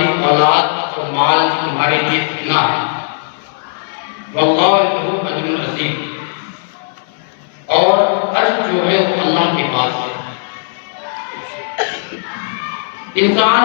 تمہاری اولاد اور مال تمہارے لیے فتنہ ہے، واللہ ذو اجر عظیم، اور اجر جو ہے وہ اللہ کے پاس ہے۔ انسان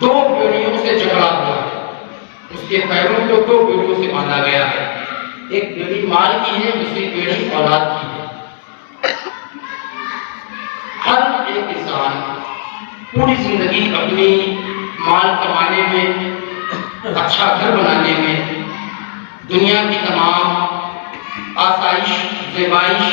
دو بیڑیوں سے جکڑا ہوا ہے، اس کے پیروں کو دو بیڑیوں سے باندھا گیا ہے، ایک بیڑی مال کی ہے، دوسری بیڑی اولاد کی ہے۔ ہر ایک انسان پوری زندگی اپنی مال کمانے میں، اچھا گھر بنانے میں، دنیا کی تمام آسائش، زیبائش،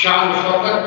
شان و شوکت،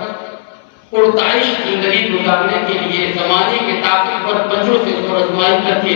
پرتعیش زندگی گزارنے کے لیے زمانے کے طاقتور بچوں سے زور آزمائی کر کے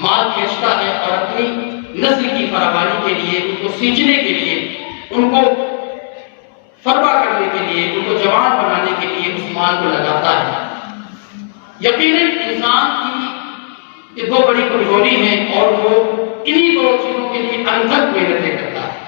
مال کھینچتا ہے، اور اپنی نسل کی فراوانی کے لیے، ان کو سینچنے کے لیے، ان کو فربا کرنے کے لیے، ان کو جوان بنانے کے لیے اس مال کو لگاتا ہے۔ یقیناً انسان کی یہ دو بڑی کمزوری ہیں، اور وہ انہی دو چیزوں کے لیے انتھک محنتیں کرتا ہے۔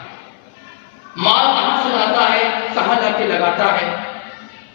مال کہاں سے لاتا ہے، کہاں جا کے لگاتا ہے،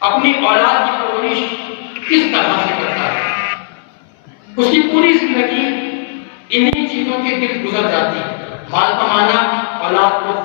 اپنی اولاد کی پرورش کس طرح سے کرتا ہے، اس کی پوری زندگی انہی چیزوں کے گرد گزر جاتی ہے۔ مال کمانا، اولاد کو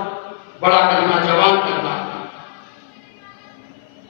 بڑا کرنا، جوان کرنا،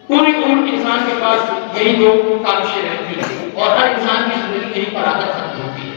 پوری عمر انسان کے پاس یہی دو کاوشیں رہتی ہیں، اور ہر انسان کی زندگی یہی پر عادت ختم ہوتی ہے۔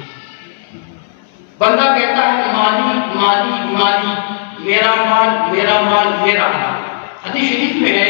بندہ کہتا ہے مالی مالی مالی، میرا مال میرا مال میرا مال۔ حدیث شریف میں ہے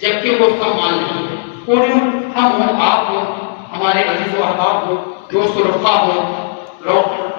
جبکہ وہ اس کا مال نہیں ہے۔ پوری عمر ہم ہو، آپ ہو، ہمارے عزیز و احباب ہو، دوست و رفقا ہو،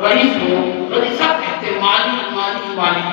رئیس ہو، سب کہتے ہیں مالی مالی مالی،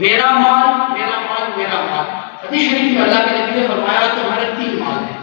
میرا مال میرا مال میرا مال۔ حدیث شریف میں اللہ کے نبی نے فرمایا تمہارے تین مال ہیں،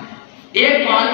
ایک مال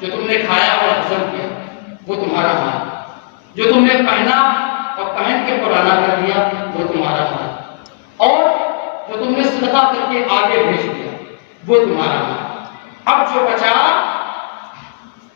جو تم نے کھایا اور ہضم کیا وہ تمہارا مال، جو تم نے پہنا اور پہن کے پرانا کر دیا وہ تمہارا مال، اور جو تم نے صدقہ کر کے آگے بھیج دیا وہ تمہارا مال۔ اب جو بچا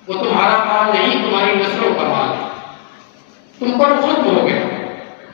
وہ تمہارا مال نہیں، تمہاری نسلوں کا مال ہے، تم پر ختم ہو گیا،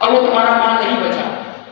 اب وہ تمہارا مال نہیں بچا۔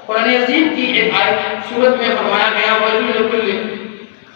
قرآن عظیم کی ایک آیت سورت میں فرمایا گیا وَيْلٌ لِكُلِّ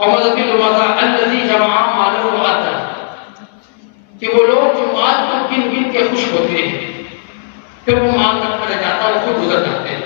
ہُمَزَةٍ لُمَزَةٍ الَّذِي جَمَعَ مَالَهُ وَعَدَّدَهُ، کہ وہ لوگ جو مال کو گن گن کے خوش ہوتے ہیں، پھر وہ مال رکھا رہ جاتا ہے، وہ خود گزر جاتے ہیں۔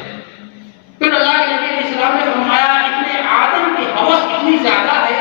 پھر اللہ کے نبی علیہ السلام نے فرمایا ابن آدم کی ہوس اتنی زیادہ ہے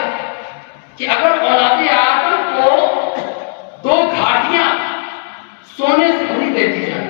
کہ اگر اولاد آدم کو دو گھاٹیاں سونے سے بھری دے دی جائے،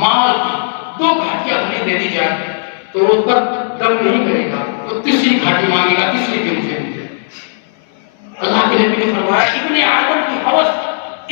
مال کی دو گھاٹیاں بھری دے دی جائے، تو اس پر دم نہیں کرے گا، وہ تیسری گھاٹی مانگے گا، تیسری بھی مجھے ملے۔ اللہ کے نبی نے فرمایا ابن آدم کی ہوس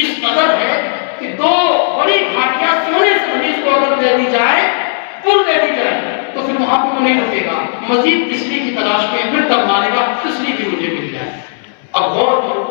اس قدر ہے کہ دو بڑی گھاٹیاں سونے سے بھری اس کو اگر دے دی جائے، پور دے دی جائے، تو پھر وہاں پہ وہ نہیں رکھے گا، مزید تیسری کی تلاش میں پھر تب مانے گا تیسری بھی مجھے مل جائے۔ اب غور کرو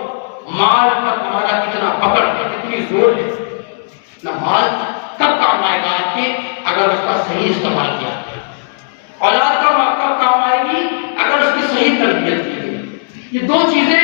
مال پر تمہارا کتنا پکڑ ہے، کتنی زور ہے۔ نہ مال کب کام آئے گا آپ کے اگر اس کا صحیح استعمال کیا جائے، اولاد کا کب کام آئے گی اگر اس کی صحیح تربیت کی گئی۔ یہ دو چیزیں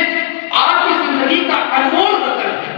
آپ کی زندگی کا انمول رتن ہے،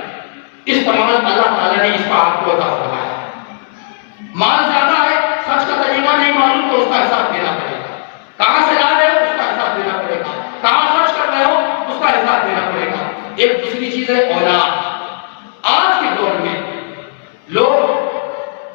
استعمال اللہ تعالیٰ نے اس کا آپ کو عطا فرمایا ہے۔ مال زیادہ ہے، خرچ کا طریقہ نہیں معلوم تو اس کا حساب دینا پڑے گا، کہاں سے لا رہے ہو اس کا حساب دینا پڑے گا، کہاں خرچ کر رہے ہو اس کا حساب دینا پڑے گا۔ ایک دوسری چیز ہے اولاد۔ آج کے دور میں لوگ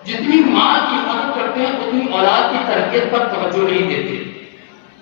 جتنی مال کی حفاظت کرتے ہیں اتنی اولاد کی تربیت پر توجہ نہیں دیتے۔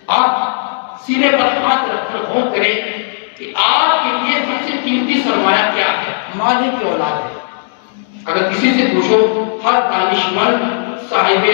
آپ سینے پر ہاتھ رکھ کر غور کریں کہ آپ کے لیے سب سے قیمتی سرمایہ کیا ہے؟ مال کی اولاد ہے۔ اگر کسی سے پوچھو ہر دانشمند صاحب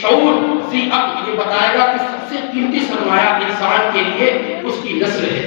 شعور ذی عقل یہ بتائے گا کہ سب سے قیمتی سرمایہ انسان کے لیے اس کی نسل ہے،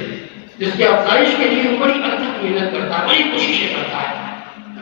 جس کی افزائش کے لیے وہ بڑی انتھک محنت کرتا ہے، بڑی کوششیں کرتا ہے،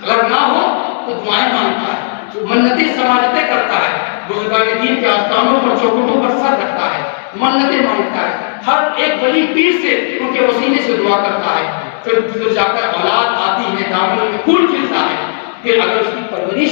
اگر نہ ہو تو دعائیں مانگتا ہے، منتیں سماجتیں کرتا ہے، بزرگان دین کے آستانوں پر چوکھٹوں پر سر رکھتا ہے، منتیں مانگتا ہے، ہر ایک ولی پیر سے ان کے وسیلے سے دعا کرتا ہے، پھر جا کر اولاد آتی ہے، دامنوں میں پھول کھلتا ہے۔ پھر اگر اس کی پرورش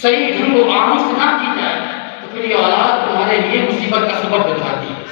صحیح ڈھنگ و آہنگ سے نہ کی جائے تو پھر یہ اولاد تمہارے لیے مصیبت کا سبب بن جاتی ہے۔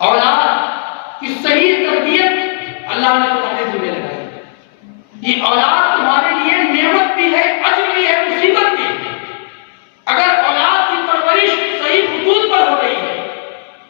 اولاد کی صحیح تربیت اللہ نے تمہارے ذمہ لگائی ہے۔ یہ اولاد تمہارے لیے نعمت بھی ہے، اجر بھی ہے، مصیبت بھی ہے۔ اگر اولاد کی پرورش صحیح خطوط پر ہو رہی ہے،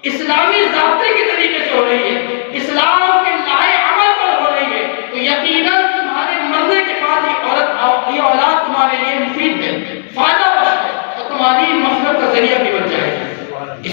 اسلامی ضابطے کے طریقے سے ہو رہی ہے، اسلام کے لائے عمل پر ہو رہی ہے، تو یقیناً تمہارے مرنے کے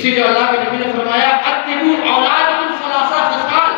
اسی لیے اللہ کے نبی نے فرمایا اتبوا اولادکم ثلاثہ خصال،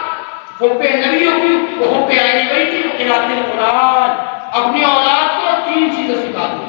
حب نبیکم و حب اہل بیتی و قراءۃ القرآن، اپنی اولاد کو 3 چیزیں سکھا دو،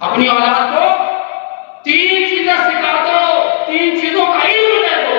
اپنی اولاد کو 3 چیزیں سکھا دو، 3 چیزوں کا علم دے دو۔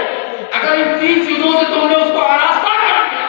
اگر ان 3 چیزوں سے تم نے اس کو آراستہ کر دیا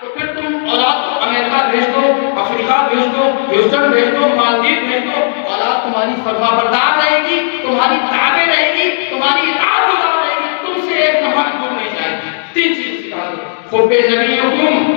تو پھر تم اولاد کو امریکہ بھیج دو، افریقہ بھیج دو، ہیوسٹن بھیج دو، مالدیپ بھیج دو، اولاد تمہاری فرما بردار رہے گی، تمہاری تابع رہے گی، تمہاری اطاعت گزار رہے گی، تم سے ایک نمبر دور نہیں جائے گی۔ 3 چیز سکھا دو۔ حب نبیکم،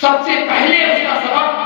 سب سے پہلے اس کا سبب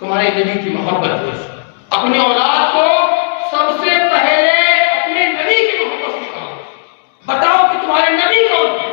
تمہارے نبی کی محبت ہے۔ اپنی اولاد کو سب سے پہلے اپنے نبی کی محبت سکھاؤ، بتاؤ کہ تمہارے نبی کون ہے،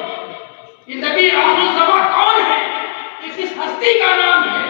یہ نبی آخر الزمان کون ہے، یہ کس ہستی کا نام ہے،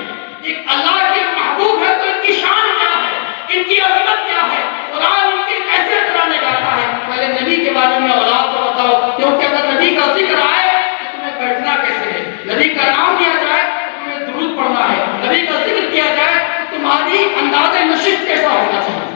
ایک اللہ کے محبوب ہے تو ان کی شان کیا ہے، ان کی عظمت کیا ہے، قرآن ان کی کیسے ترانے گاتا ہے۔ پہلے نبی کے بارے میں اولاد کو بتاؤ، کیونکہ اگر نبی کا ذکر آئے تو تمہیں بیٹھنا کیسے ہے، نبی کا نام لیا جائے تو تمہیں درود پڑھنا ہے، نبی کا ذکر کیا جائے تو تمہاری انداز نشست کیسا ہونا چاہیے،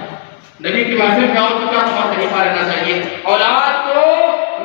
نبی کی محفل میں آؤ تو کیا تمہارا طریقہ رہنا چاہیے۔ اولاد کو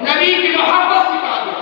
نبی کی محبت سکھا دو۔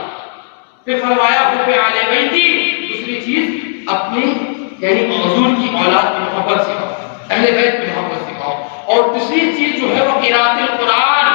پھر فرمایا حب اہل بیتی، دوسری چیز اپنی یعنی حضور کی اولاد کی محبت سکھاؤ، اہل بیت کی محبت سکھاؤ، اور تیسری چیز جو ہے وہ قراءۃ القرآن،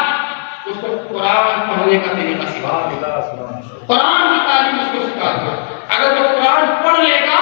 اس کو قرآن پڑھنے کا طریقہ سکھاؤ، قرآن کی تعلیم اس کو سکھا دو۔ اگر وہ قرآن پڑھ لے گا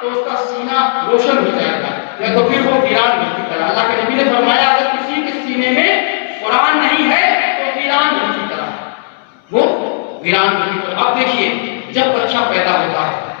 تو اس کا سینہ روشن ہو جائے گا، یا تو پھر وہ ویران کی طرح۔ اللہ کے نبی نے فرمایا اگر کسی کے سینے میں قرآن نہیں ہے تو ویران کی طرح، وہ ویران کی طرح۔ اب دیکھیے جب بچہ پیدا ہوتا ہے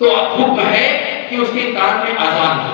تو اب حکم ہے کہ اس کے کان میں اذان ہو،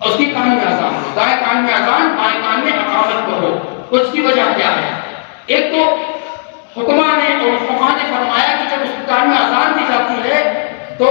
اس کی کان میں اذان ہو، دائیں کان میں اذان، بائیں کان میں اقامت ہو۔ اس کی وجہ کیا ہے؟ ایک تو حکمہ نے اور فقہاء نے فرمایا کہ جب اس کان میں اذان دی جاتی ہے تو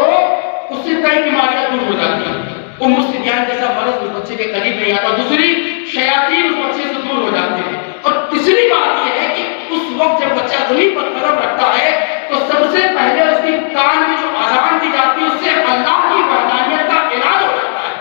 اس سے کئی بیماریاں دور ہو جاتی ہیں، ام السبیان جیسا مرض اس بچے کے قریب نہیں آتا، دوسری شیاطین اس بچے سے دور ہو جاتے ہیں، اور تیسری بات یہ ہے کہ اس وقت جب بچہ زمین پر قدم رکھتا ہے تو سب سے پہلے اس کی کان میں جو اذان دی جاتی ہے اس سے اللہ کی وحدانیت کا اعلان ہو جاتا ہے،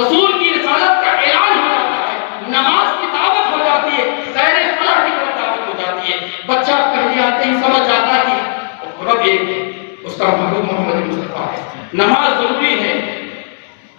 رسول کی رسالت کا اعلان ہو جاتا ہے، نماز کی دعوت ہو جاتی ہے، خیر فلاح کی دعوت ہو جاتی ہے۔ بچہ پہلے آتے ہی سمجھ جاتا ہے کہ رب ایک ہے، اس کا محبوب محمد مصطفیٰ ہے، نماز ضروری ہے۔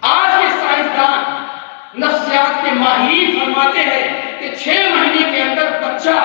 آج کے سائنسدان نفسیات کے ماہرین فرماتے ہیں کہ 6 مہینے کے اندر بچہ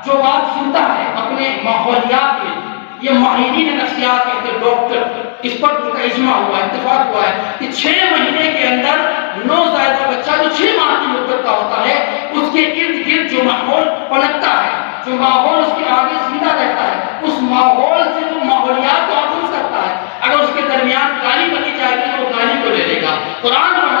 جو بات سنتا ہے اپنے ماحولیات میں، یہ ماہرین نفسیات کے ڈاکٹر اس پر ان کا اجماع ہوا ہے، اتفاق ہوا ہے کہ 6 مہینے کے اندر نوزائیدہ بچہ جو 6 ماہ کی مدت کا ہوتا ہے اس کے ارد گرد جو ماحول پنپتا ہے، جو ماحول اس کے آگے زندہ رہتا ہے، اس ماحول سے جو ماحولیات کو آغوش کرتا ہے، اگر اس کے درمیان گالی بکی جائے گی تو وہ گالی کو لے لے گا، قرآن پڑھا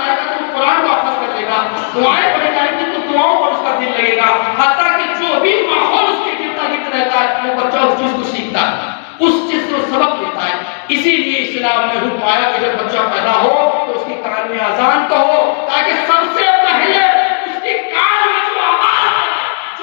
جائے گا تو وہ قرآن کو حافظ کر لے گا، دعائیں پڑھی جائیں گی تو دعاؤں پر اس کا دل لگے گا، حتیٰ کہ جو بھی ماحول اس کے گرد گرد رہتا ہے وہ بچہ اس چیز کو سیکھتا ہے، اس چیز سے وہ سبق لیتا ہے۔ اسی لیے اسلام نے حکم آیا کہ جب بچہ پیدا ہو تو اس کے کان میں اذان کہو، تاکہ سب سے پہلے اس کے کان میں جو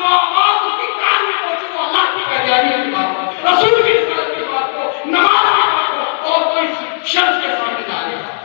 آواز اس کے کان میں پہنچے وہ اللہ کی وحدانیت کی بات ہو، رسول کی رسالت کی بات ہو، نماز کی بات ہو، اور کوئی شخص کے سامنے ڈالے گا،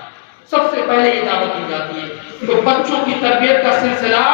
سب سے پہلے یہ دعوت دی جاتی ہے۔ تو بچوں کی تربیت کا سلسلہ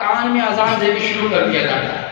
کان میں اذان دے کے شروع کر دیا جاتا ہے،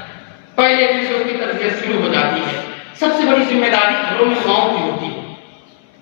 پہلے دن سے اس کی تربیت شروع ہو جاتی ہے۔ سب سے بڑی ذمہ داری گھروں میں ماؤں کی ہوتی ہے،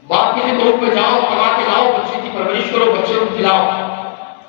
باپ کے طور پہ جاؤ، کما کے لاؤ، بچے کی پرورش کرو، بچے کو کھلاؤ،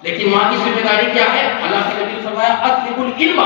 لیکن ماں کی ذمہ داری کیا ہے؟ اللہ کے نبی نے فرمایا اطلبوا العلم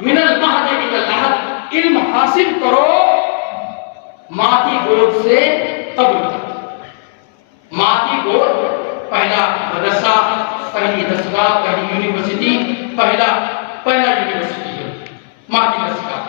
من المہد الی اللحد، علم حاصل کرو ماں کی گود سے قبر تک۔ ماں کی گود پہلا مدرسہ، پہلی دستگاہ، پہلی یونیورسٹی، پہلا یونیورسٹی ہے ماں کی دستگاہ۔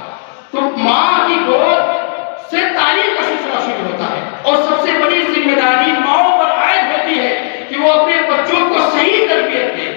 تو ماں کی گود سے تعلیم کا سلسلہ شروع ہوتا ہے، اور سب سے بڑی ذمہ داری ماؤں پر عائد ہوتی ہے کہ وہ اپنے بچوں کو صحیح تربیت دیں،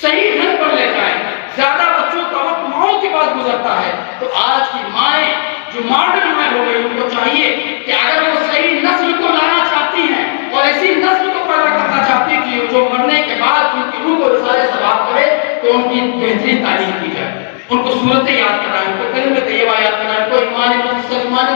صحیح ڈھنگ پر لے جائیں۔ زیادہ بچوں کا وقت ماؤں کے پاس گزرتا ہے، تو آج کی مائیں جو ماڈرن مائیں ہو گئی ان کو چاہیے کہ اگر وہ صحیح نسل کو لانا چاہتی ہیں اور ایسی نسل کو پیدا کرنا چاہتی ہیں کہ جو مرنے کے بعد ان کی روح کو رسالے ثواب کرے، تو ان کی بہترین تعلیم کی جائے، ان کو صورتیں یاد کرائیں، ان کو کلمہ طیبہ یاد کرائیں، ان کو ایمان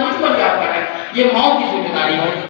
مجمل یاد کرائیں۔ یہ ماؤں کی ذمہ داری ہے۔